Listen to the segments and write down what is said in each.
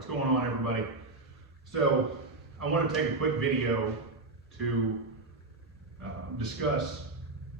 what's going on, everybody? So I want to take a quick video to discuss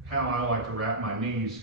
how I like to wrap my knees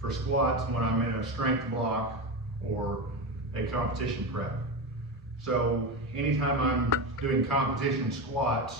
for squats when I'm in a strength block or a competition prep. So anytime I'm doing competition squats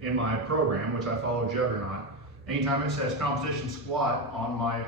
in my program, which I follow Juggernaut, anytime it says competition squat on my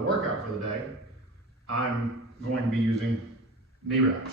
workout for the day, I'm going to be using knee wraps.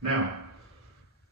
Now,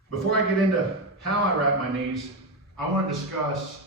before I get into how I wrap my knees, I want to discuss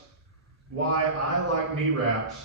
why I like knee wraps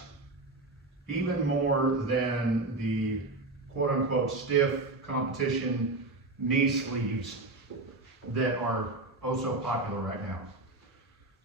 even more than the quote-unquote stiff competition knee sleeves that are oh so popular right now.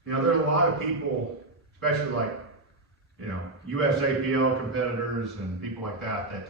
You know, there are a lot of people, especially like, you know, USAPL competitors and people like that, that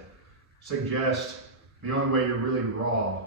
suggest the only way you're really raw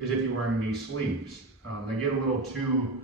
is if you're wearing knee sleeves. They get a little too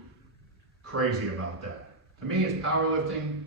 crazy about that. To me, it's powerlifting.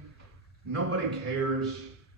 Nobody cares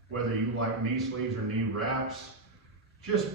whether you like knee sleeves or knee wraps. Just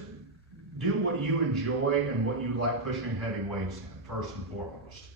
do what you enjoy and what you like pushing heavy weights in, first and foremost.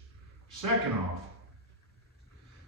Second off,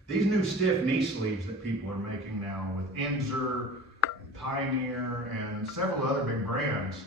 these new stiff knee sleeves that people are making now with Inzer, and Pioneer, and several other big brands,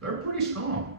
they're pretty strong.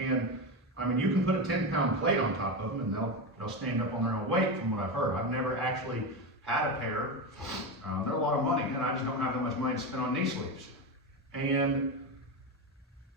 And I mean, you can put a 10-pound plate on top of them and they'll stand up on their own weight, from what I've heard. I've never actually had a pair. They're a lot of money, and I just don't have that much money to spend on knee sleeves. And,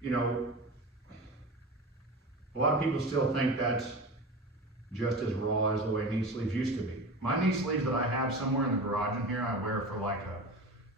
you know, a lot of people still think that's just as raw as the way knee sleeves used to be. My knee sleeves that I have somewhere in the garage in here, I wear for like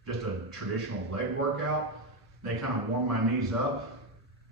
just a traditional leg workout. They kind of warm my knees up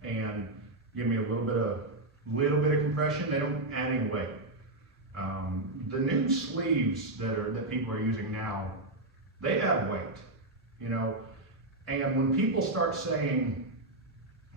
and give me a little bit of compression. They don't add any weight. The new sleeves that people are using now, they add weight, you know. And when people start saying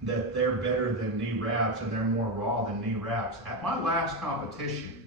that they're better than knee wraps and they're more raw than knee wraps, at my last competition,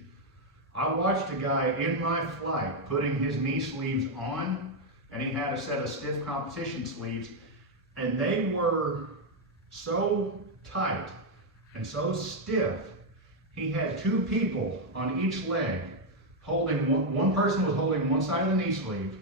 I watched a guy in my flight putting his knee sleeves on, and he had a set of stiff competition sleeves, and they were so tight and so stiff, he had two people on each leg holding, one person was holding one side of the knee sleeve,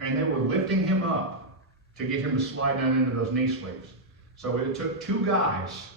and they were lifting him up to get him to slide down into those knee sleeves. So it took two guys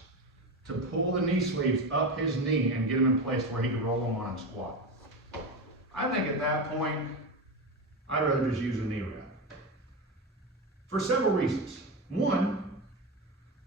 to pull the knee sleeves up his knee and get him in place where he could roll them on and squat. I think at that point, I'd rather just use a knee wrap. For several reasons. One,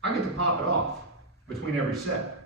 I get to pop it off between every set.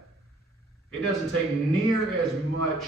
It doesn't take near as much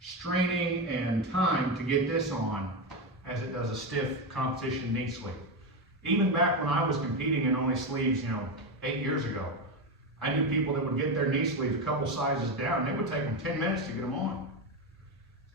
straining and time to get this on as it does a stiff competition knee sleeve. Even back when I was competing in only sleeves, 8 years ago, I knew people that would get their knee sleeves a couple sizes down, and it would take them 10 minutes to get them on.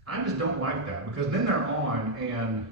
I just don't like that, because then they're on, and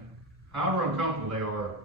however uncomfortable they are,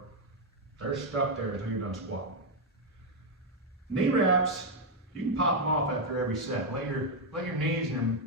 they're stuck there until you're done squatting. Knee wraps, you can pop them off after every set. Let your knees and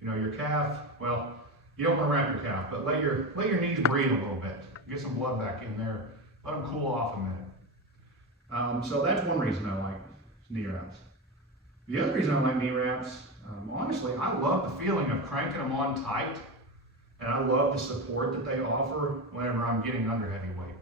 your calf, well, you don't want to wrap your calf, but let your knees breathe a little bit. Get some blood back in there. Let them cool off a minute. So that's one reason I like knee wraps. The other reason I like knee wraps, honestly, I love the feeling of cranking them on tight, and I love the support that they offer whenever I'm getting under heavy weight.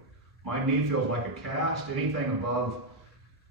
My knee feels like a cast. Anything above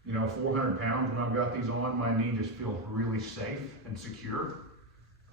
400 pounds when I've got these on, my knee just feels really safe and secure.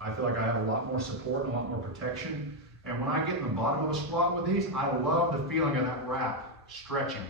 I feel like I have a lot more support and a lot more protection. And when I get in the bottom of a squat with these, I love the feeling of that wrap stretching.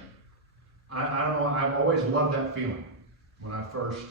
I don't know, I've always loved that feeling. When I first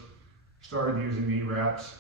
started using knee wraps,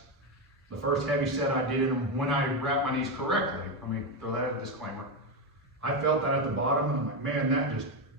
the first heavy set I did in them, when I wrapped my knees correctly, let me throw that as a disclaimer, I felt that at the bottom, and I'm like, man,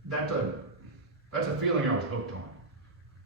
that's a feeling I was hooked on.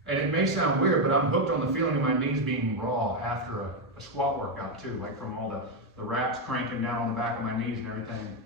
And it may sound weird, but I'm hooked on the feeling of my knees being raw after a squat workout too, like from all the wraps cranking down on the back of my knees and everything.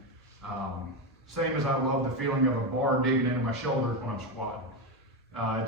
Same as I love the feeling of a bar digging into my shoulders when I'm squatting.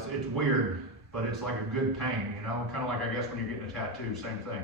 It's weird, but it's like a good pain, kind of like I guess when you're getting a tattoo, same thing.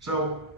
So,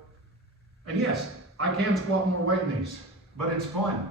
and yes, I can squat more weight in these, but it's fun,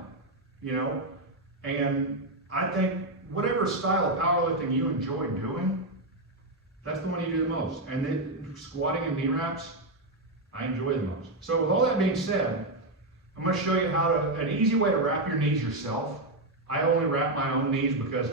and I think whatever style of powerlifting you enjoy doing, That's the one you do the most. And then squatting and knee wraps, I enjoy the most. So with all that being said, I'm going to show you an easy way to wrap your knees yourself. I only wrap my own knees because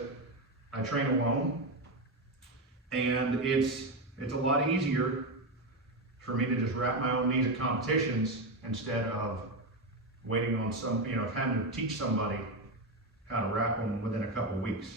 I train alone. And it's a lot easier for me to just wrap my own knees at competitions instead of waiting on having to teach somebody how to wrap them within a couple weeks.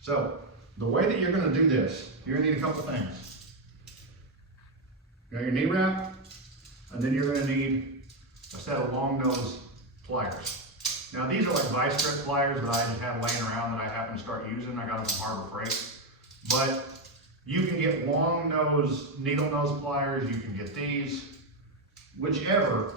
So the way that you're going to do this, you're going to need a couple things. You got your knee wrap, and then you're going to need a set of long nose pliers. Now these are like vice grip pliers that I just had laying around that I happened to start using. I got them from Harbor Freight. But you can get long nose, needle nose pliers, you can get these, whichever.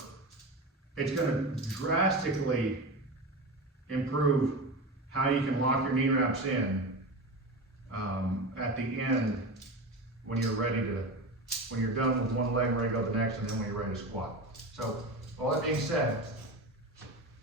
It's going to drastically improve how you can lock your knee wraps in at the end when you're done with one leg, ready to go to the next, and then when you're ready to squat. So, all that being said,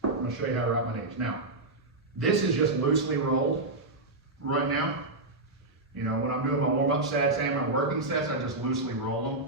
I'm going to show you how to wrap my knees. Now, this is just loosely rolled right now. You know, when I'm doing my warm-up sets and my working sets, I just loosely roll them.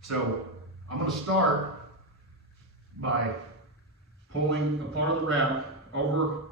So, I'm going to start by pulling a part of the wrap over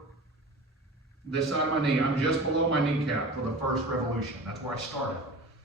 this side of my knee. I'm just below my kneecap for the first revolution. That's where I started.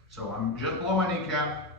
So I'm just below my kneecap.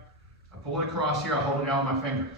I pull it across here. I hold it down with my finger.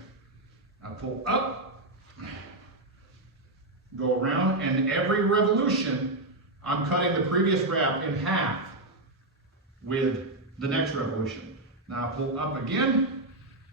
I pull up, go around, and every revolution, I'm cutting the previous wrap in half with the next revolution. Now I pull up again,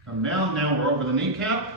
come down. Now we're over the kneecap.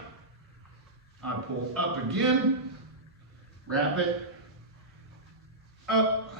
I pull up again, wrap it up,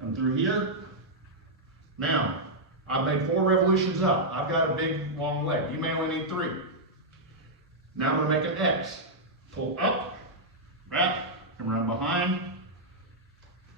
and through here. Now, I've made 4 revolutions up. I've got a big, long leg. You may only need 3. Now I'm going to make an X. Pull up, wrap, come around behind.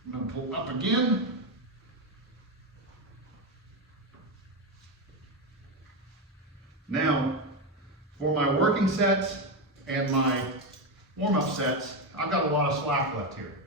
I'm going to pull up again. Now, for my working sets and my warm-up sets, I've got a lot of slack left here.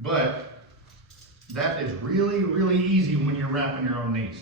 But that is really, really easy when you're wrapping your own knees.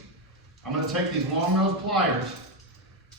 I'm going to take these long nose pliers,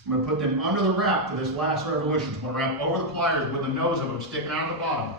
I'm going to put them under the wrap for this last revolution. I'm going to wrap over the pliers with the nose of them sticking out of the bottom.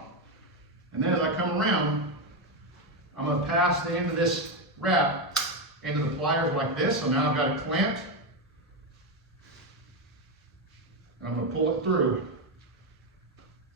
And then as I come around, I'm going to pass the end of this wrap into the pliers like this. So now I've got it clamped. And I'm going to pull it through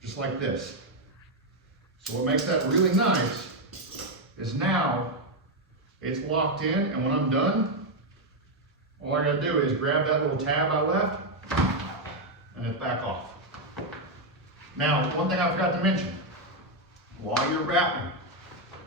just like this. So what makes that really nice is now it's locked in, and when I'm done, all I gotta do is grab that little tab I left and it's back off. Now, one thing I forgot to mention, while you're wrapping,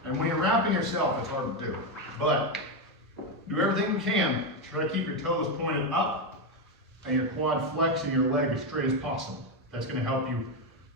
and when you're wrapping yourself, it's hard to do, but do everything you can. Try to keep your toes pointed up and your quad flex and your leg as straight as possible. That's gonna help you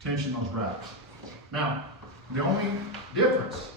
tension those wraps. Now, the only difference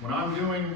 when I'm doing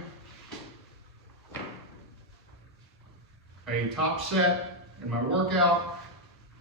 a top set in my workout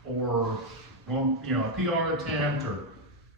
or a PR attempt or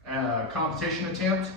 a competition attempt,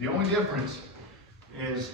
the only difference is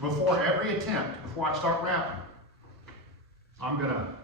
before every attempt, before I start wrapping, I'm gonna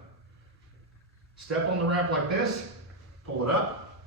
step on the wrap like this, pull it up,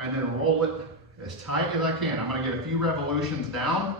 and then roll it as tight as I can. I'm going to get a few revolutions down,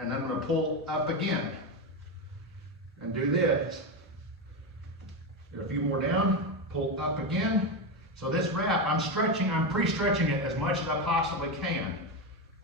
and then I'm going to pull up again and do this. Get a few more down, pull up again. So this wrap, I'm pre-stretching it as much as I possibly can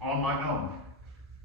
on my own.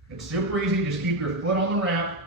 It's super easy. Just keep your foot on the wrap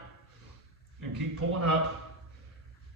and keep pulling up.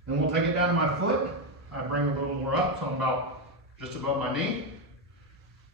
Then we'll take it down to my foot. I bring a little more up, so I'm just above my knee.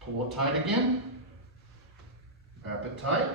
Pull it tight again. Wrap it tight.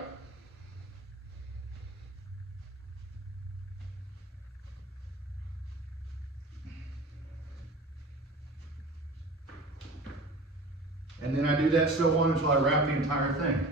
And then I do that so long until I wrap the entire thing.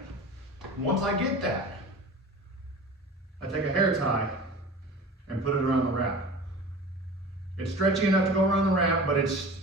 Once I get that, I take a hair tie and put it around the wrap. It's stretchy enough to go around the wrap, but it's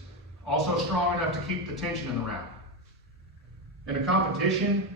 also strong enough to keep the tension in the wrap. In a competition,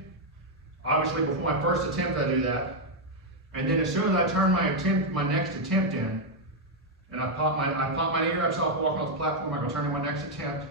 obviously before my first attempt I do that, and then as soon as I turn my next attempt in, and I pop my knee wraps off walking off the platform. I go turn to my next attempt.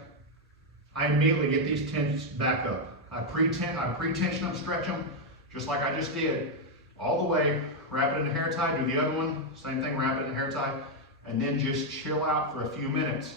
I immediately get these tensions back up. I pre-tension them, stretch them, just like I just did, all the way, wrap it in a hair tie, do the other one, same thing, wrap it in a hair tie, and then just chill out for a few minutes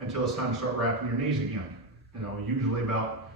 until it's time to start wrapping your knees again. You know, usually about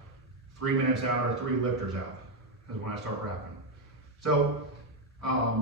3 minutes out or 3 lifters out is when I start wrapping. So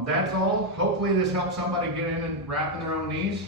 that's all. Hopefully this helps somebody get in and wrapping their own knees.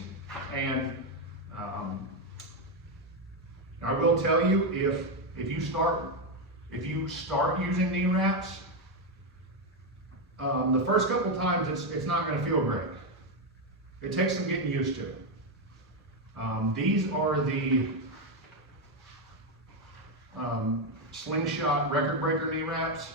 And I will tell you, if you start using knee wraps, the first couple times it's not going to feel great. It takes some getting used to. These are the Slingshot Record Breaker knee wraps,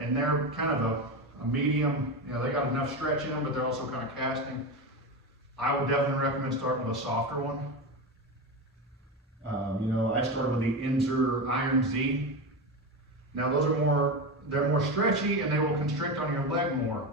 and they're kind of a medium. You know, they got enough stretch in them, but they're also kind of casting. I would definitely recommend starting with a softer one. You know, I started with the Inzer Iron Z. Now those are they're more stretchy and they will constrict on your leg more.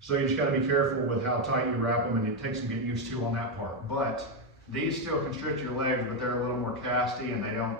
So you just got to be careful with how tight you wrap them, and it takes some getting used to on that part. But these still constrict your legs, but they're a little more casty, and they don't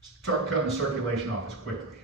start cutting the circulation off as quickly.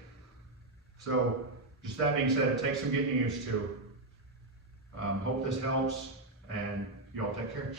So just that being said, it takes some getting used to. Hope this helps, and y'all take care.